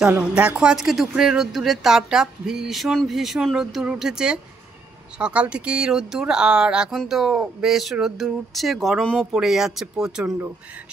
চলো দেখো আজকে দুপুরের রোদ্দুরের তাপটা ভীষণ ভীষণ রোদ্দুর উঠেছে। সকাল থেকেই রোদ্দুর, আর এখন তো বেশ রোদ্দুর উঠছে, গরমও পড়ে যাচ্ছে প্রচণ্ড।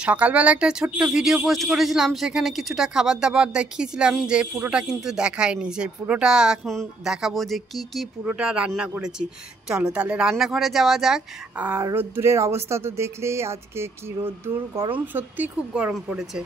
সকালবেলা একটা ছোট্ট ভিডিও পোস্ট করেছিলাম, সেখানে কিছুটা খাবার দাবার দেখিয়েছিলাম, যে পুরোটা কিন্তু দেখায়নি। সেই পুরোটা এখন দেখাবো যে কি কি পুরোটা রান্না করেছি। চলো তাহলে রান্নাঘরে যাওয়া যাক। আর রোদ্দুরের অবস্থা তো দেখলেই, আজকে কি রোদ্দুর, গরম, সত্যিই খুব গরম পড়েছে,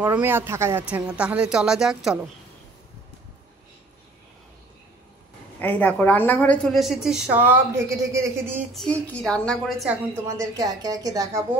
গরমে আর থাকা যাচ্ছে না। তাহলে চলা যাক, চলো। এই দেখো রান্নাঘরে চলে এসেছি, সব ঢেকে ঢেকে রেখে দিয়েছি। কি রান্না করেছি এখন তোমাদেরকে একে একে দেখাবো।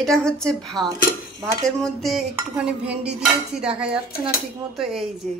এটা হচ্ছে ভাত, ভাতের মধ্যে একটুখানি ভেন্ডি দিয়েছি, দেখা যাচ্ছে না ঠিক মতো। এই যে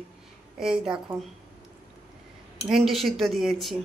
এই দেখো ভেন্ডি সিদ্ধ দিয়েছি।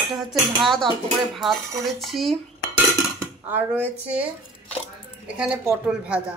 এটা হচ্ছে ভাত, অল্প করে ভাত করেছি। আর রয়েছে এখানে পটল ভাজা,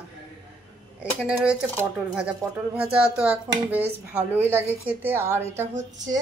এখানে রয়েছে পটল ভাজা। পটল ভাজা তো এখন বেশ ভালোই লাগে খেতে। আর এটা হচ্ছে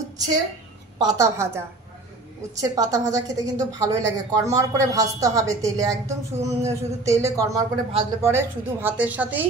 উচ্ছের পাতা ভাজা। উচ্ছের পাতা ভাজা খেতে কিন্তু ভালোই লাগে, কড়মড় করে ভাজতে হবে তেলে, একদম শুধু তেলে কড়মড় করে ভাজলে পরে শুধু ভাতের সাথেই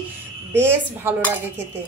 বেশ ভালো লাগে খেতে।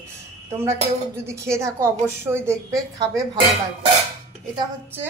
তোমরা কেউ যদি খেয়ে থাকো অবশ্যই দেখবে, খাবে, ভালো লাগবে। এটা হচ্ছে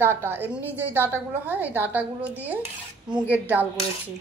ডাঁটা, এমনি যেই ডাঁটাগুলো হয় এই ডাঁটাগুলো দিয়ে মুগের ডাল করেছি,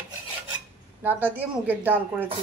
ডাঁটা দিয়ে মুগের ডাল করেছি।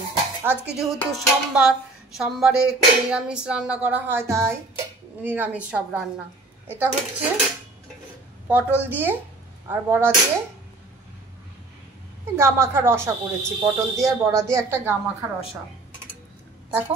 আজকে যেহেতু সোমবার, সোমবারে একটু নিরামিষ রান্না করা হয়, তাই নিরামিষ সব রান্না। এটা হচ্ছে পটল দিয়ে আর বড়া দিয়ে গা মাখা রসা করেছি। পটল দিয়ে আর বড়া দিয়ে একটা গা মাখা রসা, দেখো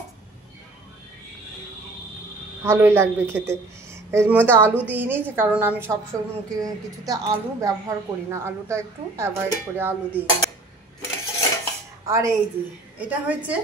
ভালোই লাগবে খেতে। এর মধ্যে আলু দিইনি, কারণ আমি সব কিছুতে আলু ব্যবহার করি না, আলুটা একটু অ্যাভয়েড করি, আলু দিইনি। আর এই যে এটা হচ্ছে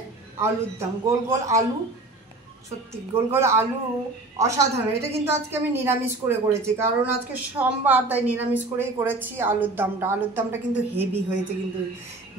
আলুর দম, গোল গোল আলু, সত্যি গোল গোল আলু অসাধারণ। এটা কিন্তু আজকে আমি নিরামিষ করে করেছি, কারণ আজকে সোমবার, তাই নিরামিষ করেই করেছি। আলুর দমটা, আলুর দমটা কিন্তু হেভি হয়েছে, কিন্তু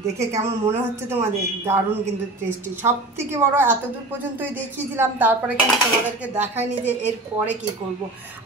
দেখে কেমন মনে হচ্ছে তোমাদের? দারুণ কিন্তু টেস্টি। সব থেকে বড়, এতদূর পর্যন্তই দেখিয়েছিলাম, তারপরে কিন্তু তোমাদেরকে দেখায়নি যে এর পরে কী করব।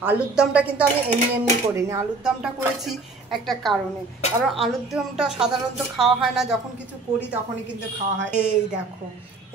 আলুর দমটা কিন্তু আমি এমনি এমনি করিনি, আলুর দমটা করেছি একটা কারণে, কারণ আলুর দমটা সাধারণত খাওয়া হয় না, যখন কিছু করি তখনই কিন্তু খাওয়া হয়। এই দেখো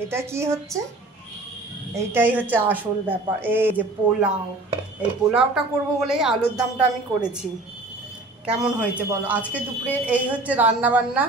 এটা কি হচ্ছে, এইটাই হচ্ছে আসল ব্যাপার। এই যে পোলাও, এই পোলাওটা করব বলেই আলুর দমটা আমি করেছি। কেমন হয়েছে বলো? আজকে দুপুরের এই হচ্ছে রান্না বান্না,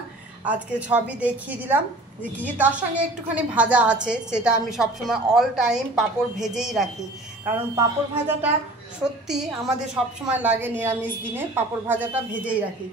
আজকে সবই দেখিয়ে দিলাম যে কী, তার সঙ্গে একটুখানি ভাজা আছে, সেটা আমি সবসময় অল টাইম পাঁপড় ভেজেই রাখি, কারণ পাঁপড় ভাজাটা সত্যি আমাদের সবসময় লাগে। নিরামিষ দিনে পাঁপড় ভাজাটা ভেজেই রাখি।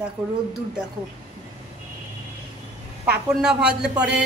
দেখো রোদ্দুর দেখো, পাঁপড় না ভাজলে পরে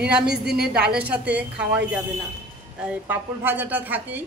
নিরামিষ দিনে ডালের সাথে খাওয়াই যাবে না, তাই পাঁপড় ভাজাটা থাকেই,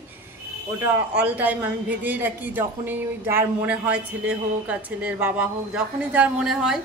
ওটা অল টাইম আমি ভেজেই রাখি। যখনই যার মনে হয়, ছেলে হোক আর ছেলের বাবা হোক, যখনই যার মনে হয়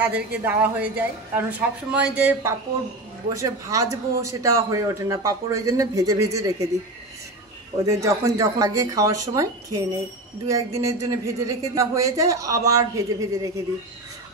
তাদেরকে দেওয়া হয়ে যায়, কারণ সব সময় যে পাঁপড় বসে ভাজবো সেটা হয়ে ওঠে না। পাঁপড় ওই জন্য ভেজে ভেজে রেখে দিই, ওদের যখন যখন আগে খাওয়ার সময় খেয়ে নেই। দু একদিনের জন্য ভেজে রেখে দেওয়া হয়ে যায়, আবার ভেজে ভেজে রেখে দিই।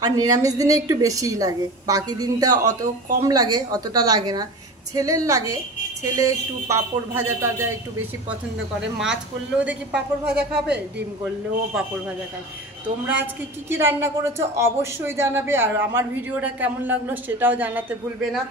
আর নিরামিষ দিনে একটু বেশিই লাগে, বাকি দিনটা অত কম লাগে, অতটা লাগে না। ছেলের লাগে, ছেলে একটু পাঁপড় ভাজাটা যা একটু বেশি পছন্দ করে। মাছ করলেও দেখি পাঁপড় ভাজা খাবে, ডিম করলেও পাঁপড় ভাজা খায়। তোমরা আজকে কি কি রান্না করেছো অবশ্যই জানাবে, আর আমার ভিডিওটা কেমন লাগলো সেটাও জানাতে ভুলবে না,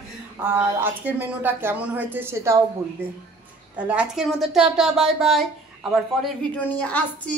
আর আজকের মেনুটা কেমন হয়েছে সেটাও বলবে। তাহলে আজকের মতো টাটা, বাই বাই, আবার পরের ভিডিও নিয়ে আসছি।